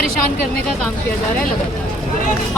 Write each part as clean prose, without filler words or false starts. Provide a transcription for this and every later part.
परेशान करने का काम किया जा रहा है लगातार।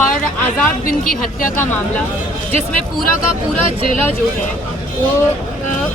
और आज़ाद बिन की हत्या का मामला, जिसमें पूरा का पूरा जिला जो है वो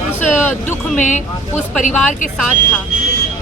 उस दुख में उस परिवार के साथ था,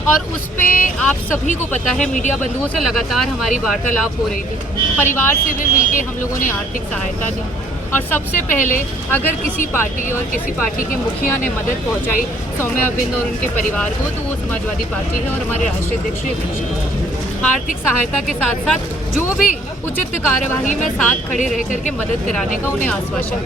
और उस पे आप सभी को पता है मीडिया बंधुओं से लगातार हमारी वार्तालाप हो रही थी। परिवार से भी मिलके हम लोगों ने आर्थिक सहायता दी, और सबसे पहले अगर किसी पार्टी और किसी पार्टी के मुखिया ने मदद पहुंचाई सौम्या बिंद और उनके परिवार को, तो वो समाजवादी पार्टी है और हमारे राष्ट्रीय अध्यक्ष श्री अखिलेश यादव। आर्थिक सहायता के साथ साथ जो भी उचित कार्यवाही में साथ खड़े रह करके मदद कराने का उन्हें आश्वासन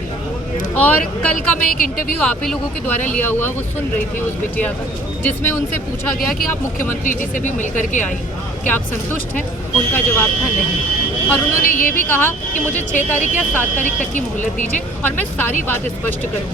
दिया। और कल का मैं एक इंटरव्यू आप ही लोगों के द्वारा लिया हुआ वो सुन रही थी उस बिटिया का, जिसमें उनसे पूछा गया कि आप मुख्यमंत्री जी से भी मिल करके आई, क्या आप संतुष्ट हैं? उनका जवाब था नहीं। और उन्होंने ये भी कहा कि मुझे 6 तारीख या 7 तारीख तक की मोहलत दीजिए और मैं सारी बात स्पष्ट करूँ।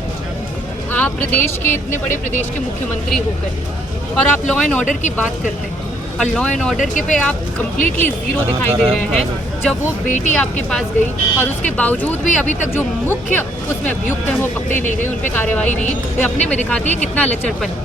आप प्रदेश के इतने बड़े प्रदेश के मुख्यमंत्री होकर और आप लॉ एंड ऑर्डर की बात करते हैं, और लॉ एंड ऑर्डर के पे आप कम्प्लीटली ज़ीरो दिखाई दे रहे हैं। जब वो बेटी आपके पास गई और उसके बावजूद भी अभी तक जो मुख्य उसमें अभियुक्त हैं वो पकड़े नहीं गए, उन पर कार्रवाई नहीं, ये अपने में दिखाती है कितना लचरपन।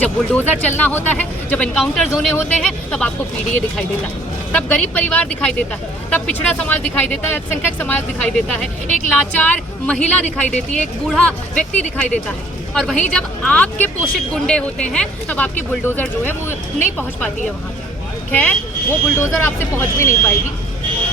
जब बुलडोज़र चलना होता है, जब एनकाउंटर्स होने होते हैं, तब आपको पीडीए दिखाई देता है, तब गरीब परिवार दिखाई देता है, तब पिछड़ा समाज दिखाई देता है, अल्पसंख्यक समाज दिखाई देता है, एक लाचार महिला दिखाई देती है, एक बूढ़ा व्यक्ति दिखाई देता है। और वहीं जब आपके पोषित गुंडे होते हैं तब आपकी बुलडोज़र जो है वो नहीं पहुंच पाती है वहाँ पे। खैर, वो बुलडोज़र आपसे पहुंच भी नहीं पाएगी,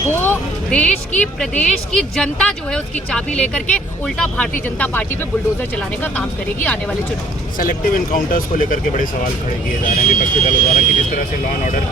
वो देश की प्रदेश की जनता जो है उसकी चाबी लेकर के उल्टा भारतीय जनता पार्टी पे बुलडोज़र चलाने का काम करेगी आने वाले चुनाव। सेलेक्टिव इनकाउंटर्स को लेकर के बड़े सवाल खड़े किए जा रहे हैं विपक्षी दलों द्वारा कि जिस तरह से लॉ एंड ऑर्डर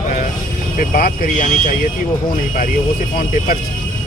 पे बात करी जानी चाहिए थी वो हो नहीं पा रही है, वो सिर्फ ऑन पेपर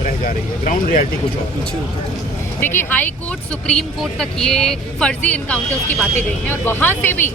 रह जा रही है, ग्राउंड रियलिटी कुछ और। देखिए, हाई कोर्ट सुप्रीम कोर्ट तक ये फर्जी एनकाउंटर्स की बातें गई हैं और वहाँ से भी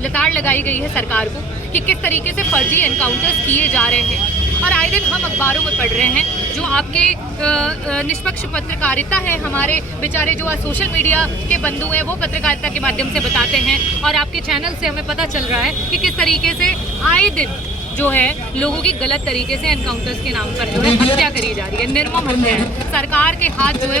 लताड़ लगाई गई है सरकार को कि किस तरीके से फर्जी एनकाउंटर्स किए जा रहे हैं। और आए दिन हम अखबारों में पढ़ रहे हैं जो आपके निष्पक्ष पत्रकारिता है, हमारे बेचारे जो सोशल मीडिया के बंधु हैं वो पत्रकारिता के माध्यम से बताते हैं, और आपके चैनल से हमें पता चल रहा है कि किस तरीके से आए दिन जो है लोगों की गलत तरीके से एनकाउंटर्स के नाम पर जो है हत्या करी जा रही है, निर्मम हत्या है। सरकार के हाथ जो है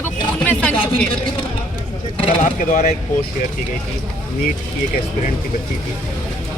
वो खून में सन चुके हैं। कल आपके द्वारा एक पोस्ट शेयर की गई थी, नीट की एक एस्पिरेंट की बच्ची थी,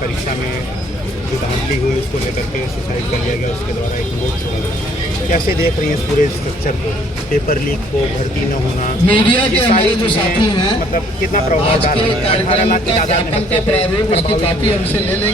परीक्षा में जो धांधली हुई उसको लेकर के सुसाइड कर लिया गया, उसके द्वारा एक नोट छोड़ा गया। कैसे देख रही हैं इस पूरे स्ट्रक्चर को, पेपर लीक को, भर्ती न होना, ये सारी चीज़ें मतलब कितना प्रभाव डाल रही है? 18 लाख की तादाद में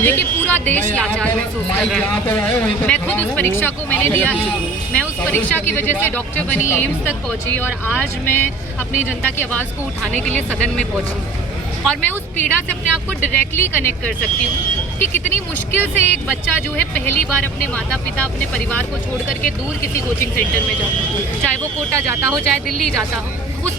देखिए, पूरा देश लाचार महसूस कर रहा है। मैं खुद उस परीक्षा को मैंने दिया है, मैं उस परीक्षा की वजह से डॉक्टर बनी, एम्स तक पहुंची, और आज मैं अपनी जनता की आवाज़ को उठाने के लिए सदन में पहुंची। और मैं उस पीड़ा से अपने आप को डायरेक्टली कनेक्ट कर सकती हूँ कि कितनी मुश्किल से एक बच्चा जो है पहली बार अपने माता पिता, अपने परिवार को छोड़ करके दूर किसी कोचिंग सेंटर में जाता हो, चाहे वो कोटा जाता हो, चाहे दिल्ली जाता हो। उस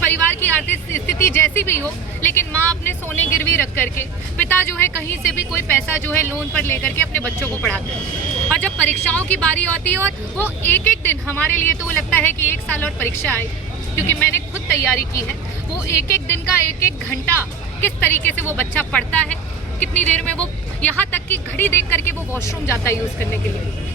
परिवार की आर्थिक स्थिति जैसी भी हो, लेकिन माँ अपने सोने गिरवी रख करके, पिता जो है कहीं से भी कोई पैसा जो है लोन पर लेकर के अपने बच्चों को पढ़ाते हैं। और जब परीक्षाओं की बारी होती है, और वो एक एक दिन, हमारे लिए तो लगता है कि 1 साल और परीक्षा आए, क्योंकि मैंने खुद तैयारी की है, वो एक एक दिन का एक एक घंटा किस तरीके से वो बच्चा पढ़ता है, कितनी देर में वो, यहाँ तक कि घड़ी देख करके वो वॉशरूम जाता है यूज़ करने के लिए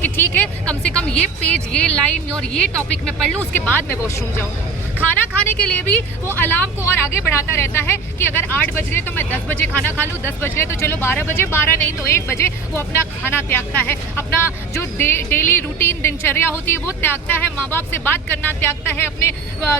कि ठीक है कम से कम ये पेज, ये लाइन और ये टॉपिक में पढ़ लूँ, उसके बाद मैं वॉशरूम जाऊँ। खाना खाने के लिए भी वो अलार्म को और आगे बढ़ाता रहता है कि अगर 8 बज गए तो मैं 10 बजे खाना खा लूँ, 10 बज गए तो चलो 12 बजे, 12 नहीं तो 1 बजे वो अपना खाना त्यागता है, अपना जो डेली रूटीन दिनचर्या होती है वो त्यागता है, माँ बाप से बात करना त्यागता है, अपने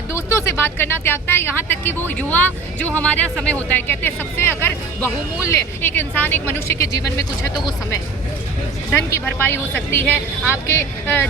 दोस्तों से बात करना त्यागता है। यहाँ तक कि वो युवा जो हमारा समय होता है, कहते हैं सबसे अगर बहुमूल्य एक इंसान, एक मनुष्य के जीवन में कुछ है तो वो समय। धन की भरपाई हो सकती है, आपके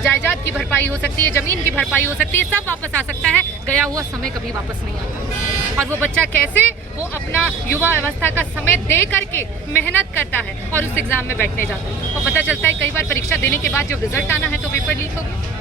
जायदाद की भरपाई हो सकती है, ज़मीन की भरपाई हो सकती है, सब वापस आ सकता है, गया हुआ समय कभी वापस नहीं आता। और वो बच्चा कैसे वो अपना युवा अवस्था का समय दे करके मेहनत करता है और उस एग्ज़ाम में बैठने जाता है, और पता चलता है कई बार परीक्षा देने के बाद जब रिजल्ट आना है तो पेपर लीक हो गया।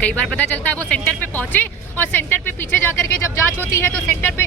कई बार पता चलता है वो सेंटर पे पहुँचे और सेंटर पे पीछे जा करके जब जांच होती है तो सेंटर पे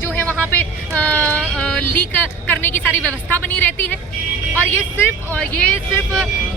जो है वहाँ पे लीक करने की सारी व्यवस्था बनी रहती है। और ये सिर्फ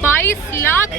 22 लाख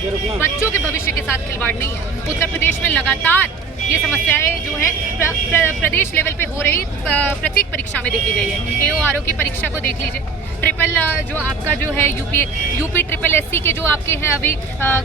बच्चों के भविष्य के साथ खिलवाड़ नहीं है। उत्तर प्रदेश में लगातार ये समस्याएं जो है प्रदेश लेवल पे हो रही प्रत्येक परीक्षा में देखी गई है। AORO की परीक्षा को देख लीजिए, ट्रिपल जो आपका जो है यूपी ट्रिपल SC के जो आपके हैं अभी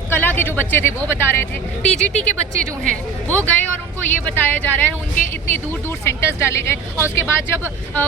कला के जो बच्चे थे वो बता रहे थे, TGT के बच्चे जो हैं वो गए और उनको ये बताया जा रहा है, उनके इतनी दूर सेंटर्स डाले गए, और उसके बाद जब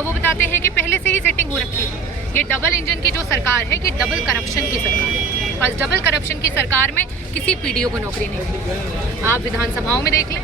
वो बताते हैं कि पहले से ही सेटिंग हो रखी है। ये डबल इंजन की जो सरकार है, कि डबल करप्शन की सरकार है। और डबल करप्शन की सरकार में किसी पीडीओ को नौकरी नहीं मिली। आप विधानसभाओं में देख लें,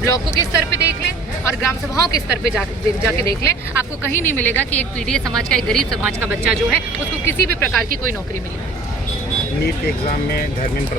ब्लॉकों के स्तर पे देख लें और ग्राम सभाओं के स्तर पे जाके देख लें, आपको कहीं नहीं मिलेगा कि एक पीडीए समाज का, एक गरीब समाज का बच्चा जो है उसको किसी भी प्रकार की कोई नौकरी मिले। नीट के एग्ज़ाम में धर्मेंद्र